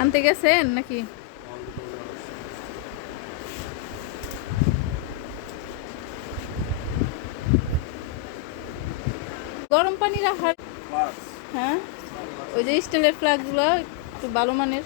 আনতে গেছেন নাকি? গরম পানি রাখার, হ্যাঁ ওই যে স্টিলের ফ্লাস্কগুলো একটু ভালো মানের।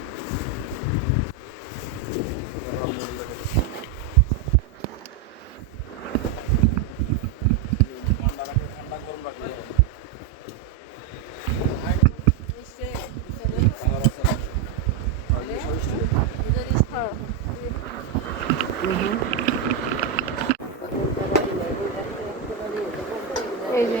এই যে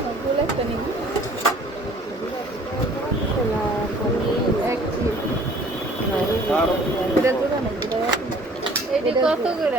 সবগুলো একটা নিন। এটি কত করে?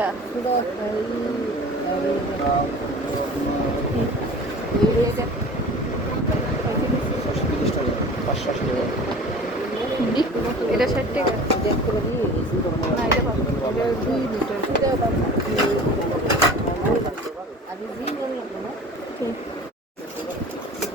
এটা 60 টাকা। না এটা পাবো, এটা 2 লিটার।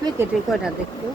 প্যাকেটে কয়টা দেখতো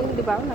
এগুলি পাবো না।